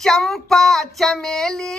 चंपा चमेली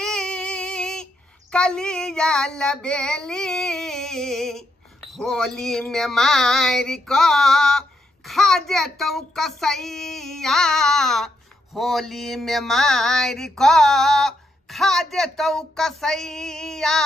कलिया लबेली होली में मार को खा जेतौ कसैया होली में मार को खा जेतौ कसैया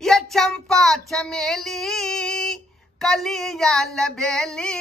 ये चंपा चमेली कलिया लबेली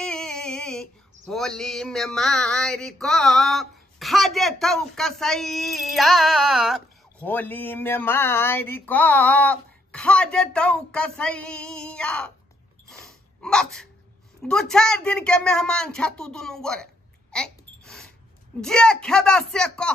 होली में मार को खा जेतौ कसैया होली में मार को खा जेतौ कसैया। बस 2-4 दिन के मेहमान छा तू दुनू गोरे जे खेबे से कह।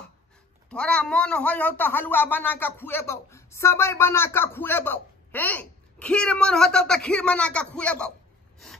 थोड़ा मन हो तो हलवा बना के खुएबौ, सबई बना के खुएबौ, हैं खीर मन होतो तो खीर बना के खुएबौ,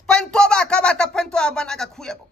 पंतोबा कबा तो पंतोबा बना के खुएबौ।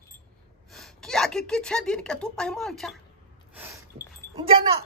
किया कि किछ दिन के तू मेहमान छा। जना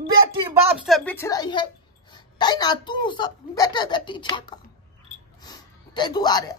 बेटी बाप से बिछड़ई है तैना तू सब बेटे बेटी छा का। ते दुआरे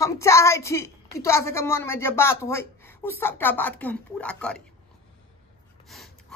हम चाहे छी कि तोरा सबके मन में जे बात होई उ सबटा बात के हम पूरा करी।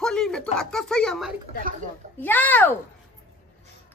होली में तोरा कसैया मार के खा यौ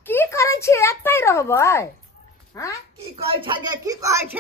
की करै छी एतै रहबै? हां की कहै छ गे की कहै छ?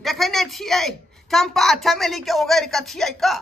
देखै नै छियै चंपा चमेली के ओगर के छियै का?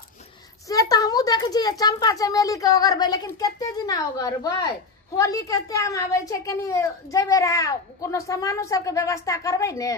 से त हमहु देखै छी चंपा चमेली के ओगरबै, लेकिन केते दिना ओगरबै? होली के टाइम आबै छै, कनी जेबे रहा कोनो सामानो सब के व्यवस्था करबै ने।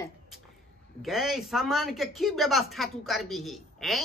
गे सामान के की व्यवस्था तू करबी हैं?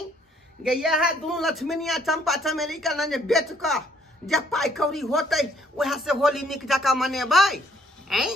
गे यह दुनू लक्ष्मणिया चंपा चमेली का न जे बेच का जे पाई कौड़ी होतै ओहा से होली निक जका मनेबै हैं।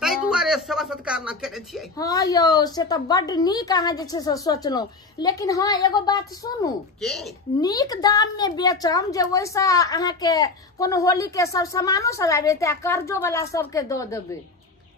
तै दुआरे सब सत्कार न करे छियै। हां यौ से त बड नीक अहाँ जे छै से सोचलौ, लेकिन हां एगो बात सुनू के नीक दाम में बेचम जे वैसा अहाँ के कोनो होली के सब सामानो सब आबे त कर्जो वाला सब के द देबै।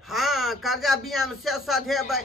हां कर्जा बियान से सधेबै।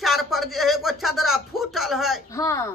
चार पर जे एगो चदरा फूटल है, हां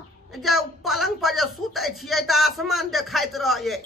जब पलंग पर जे सुतै छियै त आसमान देखाइत रहै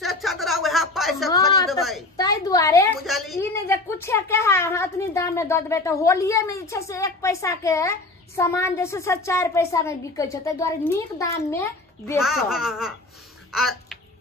से चदरा वह पाई से खरीदबै। तै दुआरे बुझली ई ने जे कुछ कहे अहाँ इतनी दाम में द देबै त होलिये में जे छै से 1 पैसा के सामान जे छै से 4 पैसा में बिकै छै, तै दुआरे नीक दाम में बेचो। हां हां आ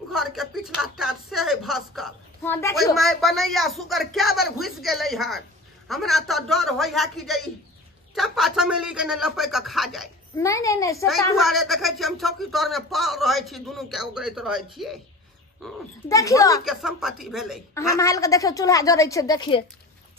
घर के पिछला टाट से है भसकल। हां देखियो ओइ माय बनैया सुगर के बार घुस गेलै हन। हमरा त डर होय है कि जे चंपा चमेली के ने लपै के खा जाय। नहीं से तै दुआरे देखै छी हम चौकी तर में पाल रहै छी, दुनू के ओगरैत रहै छियै। देखियो के संपत्ति भेलै। हम हाल के देखियो चूल्हा जरै छै, देखिए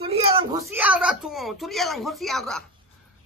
चुलिया रंग घुसियाल रह तू, चुलिया रंग घुसियाल रह।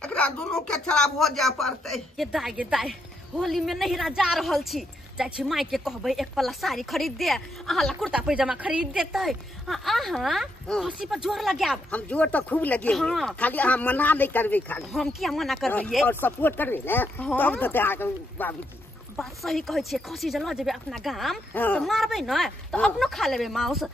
एकरा दुनू के खराब हो जा पड़तै। ये दाय होली में नहिरा जा रहल छी, जाय छी माई के कहबै 1 पल्ला साड़ी खरीद दे, अहाँ ला कुर्ता पैजामा खरीद देतै। अहाँ खुशी पर जोर लगाब। हम जोर तो खूब लगे हाँ। खाली अहाँ मना नहीं करबे, खाली हम किया मना करबै ये? और सपोर्ट करबे ने तब तो आगे बाबूजी बात सही कहै छै। खसी जे ल जेबे अपना गाम हाँ। तो मारबै न तो अपनो खा लेबे मांस,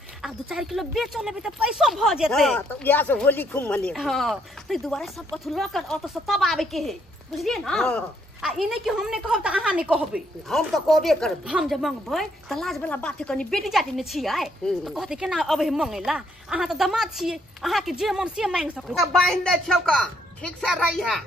आ 2-4 किलो बेच लेबे तो पैसो भ जेतै। हां तो यहां से होली खूब मने। हां तै दुआरे सब कथु ल कर और तो तब आवे के है, बुझलिए ना? हाँ। आ ई नै कि हम नै कहब त अहाँ नै कहबै। हम तो कहबे करब। हम जब मंगबै त लाज वाला बात है, कनी बेटी जाति ने छियै त कहते केना अबे मंगे ला। अहाँ त दामाद छियै, अहाँ के जे मन से मांग सकै। त बांध दे छौ का ठीक से रही है।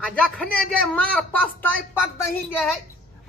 आ जखने जे मार पस्ताई पक दही जे है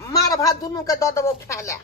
मार भात दुनू के द देबो खा ले।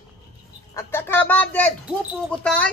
आ तकर बाद जे धूप उगतै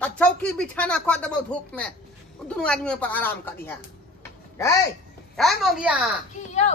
त चौकी बिछाना क देबो धूप में, दुनू आदमी पर आराम करी है। ए मोगिया की यौ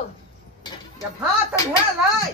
जब भात भेल है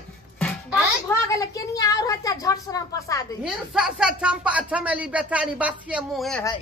बस भ गेल, केनिया और हत्या झट से पसा दे। हिंसा से चंपा चमेली बेचारी बसिए मुहे है,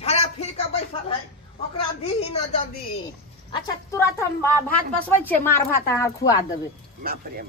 झड़ा फिर के बैसल है, ओकरा दी न जल्दी। अच्छा तुरंत हम भात बसबै छियै, मार भात अहाँ खुआ देबै। बाप रे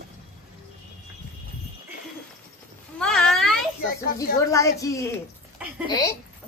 माय ससुर जी गोर लागे छी।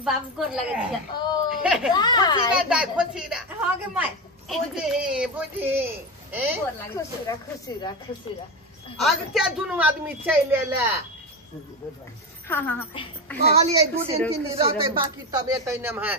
बाप गोर लगे छियै। ओ खुशी रे दाई खुशी रे। हो गे माय बुझी गोर लगे खुशी रह। अगते दुनू आदमी चले ले। हां कहलिए 2 दिन 3 दिन रहते बाकी तब एतै नमहा।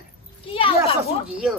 किया ये बाबू? ससुर जी यो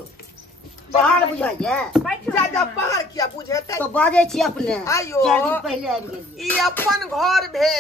पहाड़ बुझाइए ज्यादा पहाड़ किया बुझेतै? तो बाजे छी अपने आयो 4 दिन पहले आबि गेलिए। ई अपन घर भे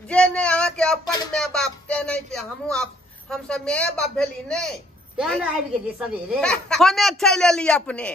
जे ने अहाँ के अपन माय बाप ते नहीं के हमहु हम सब माय बाप भेली नहीं तेने आबि गेलिए सवेरे। खाने चले ली अपने।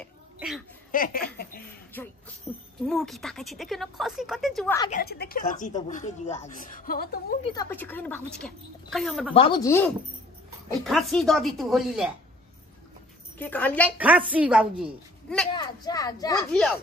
मुंह की ताकै छी देखियो न खसी कते जुआ गेल छै देखियो खसी तो बुझते जुआ आ गई। हां तो मुंह की ताकै छी कहिन बाबूजी के कहियो हमर बाबूजी ए खसी दो दी तू होली ले। की कहलियै खसी बाबूजी जा बुझियौ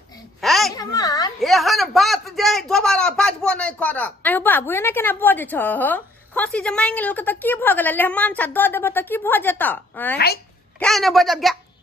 है मेहमान एहन बात जे दोबारा बाजबो नहीं करब। आयो बाबू एना केना बजै छ हो खसी जे मांग लेल त की भ गेल लेहमान छ द देब त की भ जेत है क्या नहीं बजब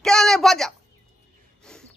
क्या नहीं बजब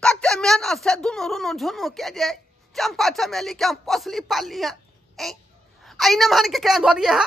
कते मेहनत से दुनू रुनू झुनू के जे चंपा चमेली के हम पोसली पालली है अइने मान के केना धो दिए है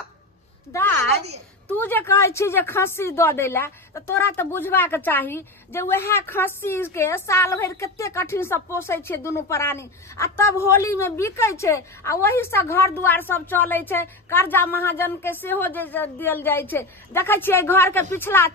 दाई तू जे कहै छी जे खस्सी द देला त तोरा त बुझबा के चाही जे वह खस्सी के साल भर कते कठिन से पोसै छै दुनू प्राणी आ तब होली में बिकै छै आ वही से घर दुआर सब चलै छै कर्जा महाजन के सेहो जे देल जाइ छै। देखै छियै घर के पिछला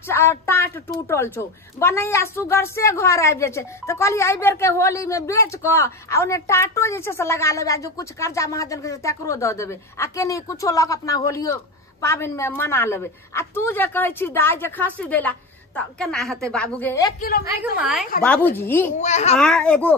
टाट टूटल छौ बनैया सुगर से घर आबि जाइ छै त कहलिए एहि बेर के होली में बेच क आ ओने टाटो जे छै से लगा लेबै जो कुछ कर्जा महाजन के तकरो द देबै आ केनी कुछो लक अपना होलियो पाबन में मना लेबे। आ तू जे कहै छी दाई जे खस्सी देला त केना हेतै बाबू गे 1 किलो माय बाबूजी अहाँ एगो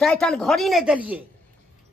टाइटन घड़ी नहीं दिलिए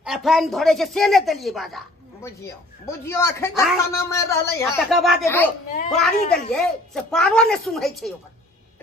एफआईन धरे छै से नहीं दिलिए बाजा बुझियो बुझियो अखन तक खाना में रहलै है तकर बाद एगो पारी दिलिए से पारो नहीं सुंघै छै ओकर।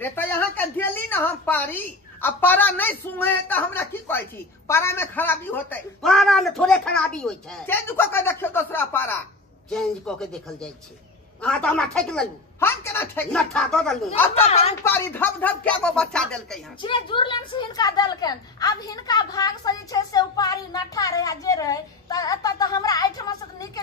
रे त यहाँ के देली ना हम पारी आ पारा नहीं सुंघे है त हमरा की कहै छी पारा में खराबी होतै पारा में थोड़े खराबी होय छै चेंज क के देखियो दूसरा पारा चेंज क के देखल जाय छै। अहाँ तो हमरा ठेक लेलू हम केना ठेक न ठा दो दलू अब तक पारी धप धप क्या गो बच्चा देलकै हम जे जुड़लन से हिनका देलकन अब हिनका भाग से जे छै से उपारी नठा रहे जे रहे त एत त हमरा आइठमा से निके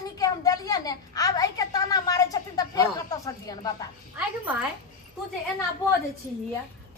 निके हम देलिए ने अब एई के ताना मारे छथिन त फेर कत से दियन बता। आगे माय तू जे एना बजै छी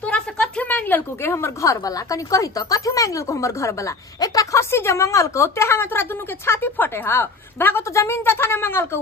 तोरा से कथि मांग लेलको के हमर घर वाला कनी कहि त कथि मांग लेलको हमर घर वाला एकटा खस्सी जे मंगल को तेहा में तोरा दुनु के छाती फटे हा भागो तो जमीन जथा ने मंगल को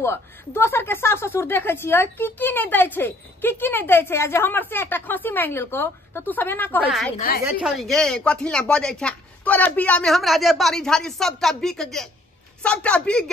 दोसर के सास ससुर देखे छियै की नहीं दै छै की नहीं दै छै आ जे हमर से एकटा खस्सी मांग लेलको त तू सब एना कहै छी ना ये छोरी गे कथि ला बजै छ तोरा बिया में हमरा जे बारी झाड़ी सबटा बिक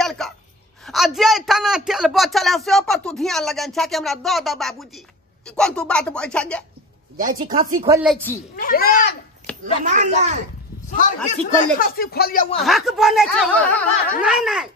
गेल का आ जे तना तेल बचल है से पर तू ध्यान लगन छ कि हमरा द बाबूजी कोन तू बात बोल छ गे जाय छी खस्सी खोल लै छी मेहमान ना खस्सी खोलिए वहां हक बने छै नहीं नहीं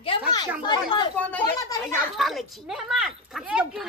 मेहमान 1 किलो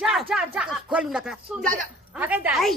जा खोलू ना जा जा आगे दा नहीं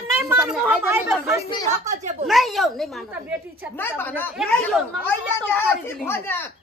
नहीं मानबो हम आइ बेर खस्सी हक जेबो नहीं यो नहीं मान त बेटी छ नहीं माना नहीं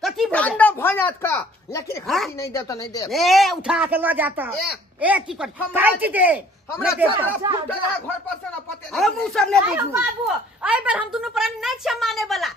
कथी कांड भजात का लेकिन खस्सी नहीं दे त नहीं दे ए उठा के ल जाता ए की कर काट दे हमरा फुटल है घर पर से ना पते नहीं हम सब ने आयो बुझू बाबू आइ बेर हम दुनु प्राणी नहीं छ माने वाला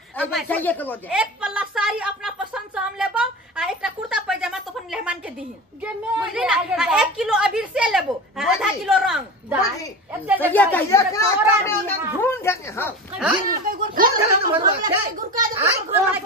चाहिए के लो जा एक पल्ला साड़ी अपना पसंद से हम लेबो आ एकटा कुर्ता पैजामा तो अपन मेहमान के दीही गे बुझली ना 1 किलो अबीर से लेबो आधा किलो रंग बुझी सही कह एकरा काने में ढूंढ जाने हम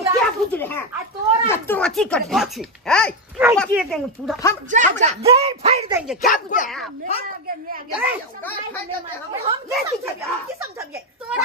क्या पूछ रहे हैं आ तोरा तू अच्छी कर दे अच्छी है कैसे देंगे पूरा हम जा देर फाड़ देंगे क्या पूछ रहे हैं की समझिए तोरा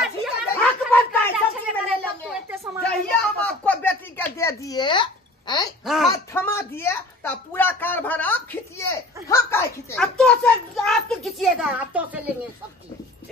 हक बनता है सबसे में ले लेंगे एते सामान जहिया हम आपको बेटी के दे दिए हाथ थमा दिए तो पूरा कारभार आप खींचिए हम काहे खींचे अब तो से आपके खींचिएगा अब तो से लेंगे सब चीज ए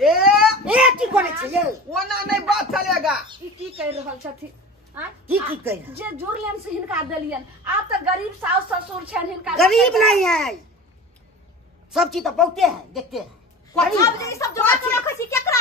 की करे छै ओना नहीं बात चलेगा की कह रहल छथि की कह जे जुड़लन से हिनका देलियन आप तो गरीब सास ससुर छन हिनका गरीब नहीं है सब चीज तो बहुते है देखते हैं अब जे सब जगह के रखै छी केकरा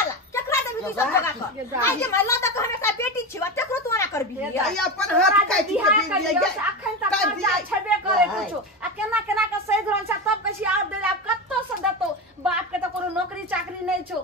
देबी तू सब जगह पर आइ जे मला त हमेशा बेटी छी तेकरो तू आना करबी अपन हाथ काट के दे दिए अखन तक कर्जा छबे करे कुछो आ केना के सही रहल छ तब कहै छी आब दे आब कत्तो से दतो बाप के त कोनो नौकरी चाकरी नहीं छो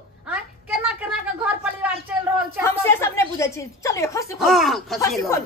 केना के घर परिवार चल रहल छै हम से सब ने बुझै छी चलिए खस्सी खोल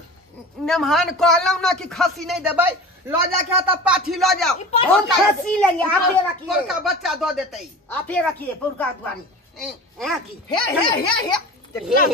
मेहमान कहलौ ना कि खस्सी नहीं देबै लो जाके त पाठी लो जाओ हम खस्सी लेंगे आप ये रखिए पुरका बच्चा दो देते आप ये रखिए पुरका द्वारी हैं की हे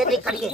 देख करिए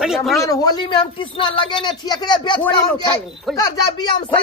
मेहमान होली में हम किसना लगेने छी एकरे बेच के हम कर्जा बियाम से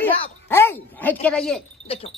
हे हट के रहिए देखियो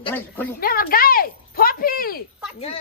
मेहमान गाय फोफी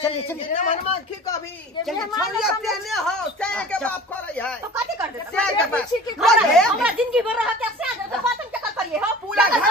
चलिए मेहमान की कभी छोड़िए तेने हो से के बाप करे है तो कथि कर दे से के बाप हमरा जिंदगी भर रह के से दे तो बातन के करिए हो पूरा घर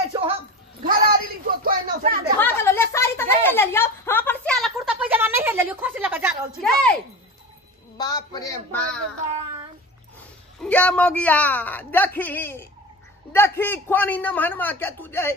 दे छो हम घरारी ली तो कोई ना से दे भाग ले साड़ी त नहीं ले लियो हां पर सियाला कुर्ता पैजामा नहीं ले लियो खस्सी लेके जा रहल छी बाप रे बाप मगिया देखी कोनी नमहनमा के तू जे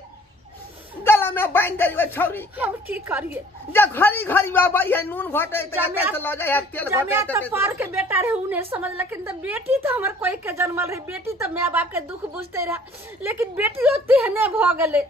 गला में बांध दे छौरी हम की करिए जे घरी बाबा ये नून घटे त कैसे ल जाए तेल घटे जमे तो पर के बेटा रहे उन्हें समझ, लेकिन तो बेटी तो हमर कोई के जन्मल रहे, बेटी तो माँ बाप के दुख बुझते रहा, लेकिन बेटी होते हने भ गेले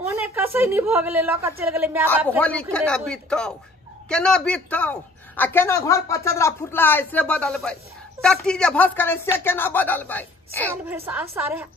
ओने कसै नहीं भ गेले लका चल गेले माँ बाप अब होली केना बीतौ आ केना घर पर चदरा फुटला है से बदलबै, टट्टी जे भस करे से केना बदलबै। साल भर से आशा रहे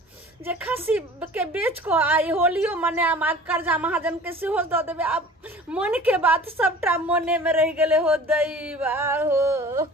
जे खस्सी के बेच को आई होलियो मने मार कर्जा महाजन के सेहो द देबे, अब मन के बात सबटा मने में रह गेले हो दैवा हो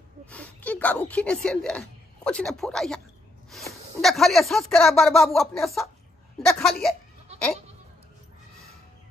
की करू खिने से दे कुछ ने फुराइया देखलिए सस करा बर बाबू अपने सा देखलिए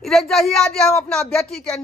रे जहिया जे हम अपना बेटी के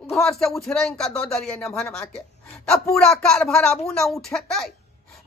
घर से उछरंग का दो दलिए न भनमा के तब पूरा कार भाड़ा बू न उठेतै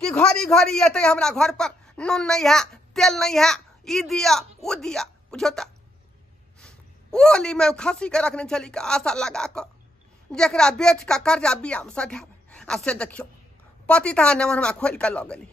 कि घरी एतै हमरा घर पर नून नहीं है तेल नहीं है ई दिया वो दिया बुझोता होली में खसी के रखने चली का आशा लगा कर जकरा बेच का कर्जा बियाम सधावे आ से देखियो पति तहा ने भनमा खोल के ल गेली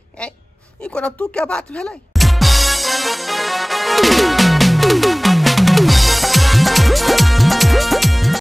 ई कोनो तू के बात भेलै।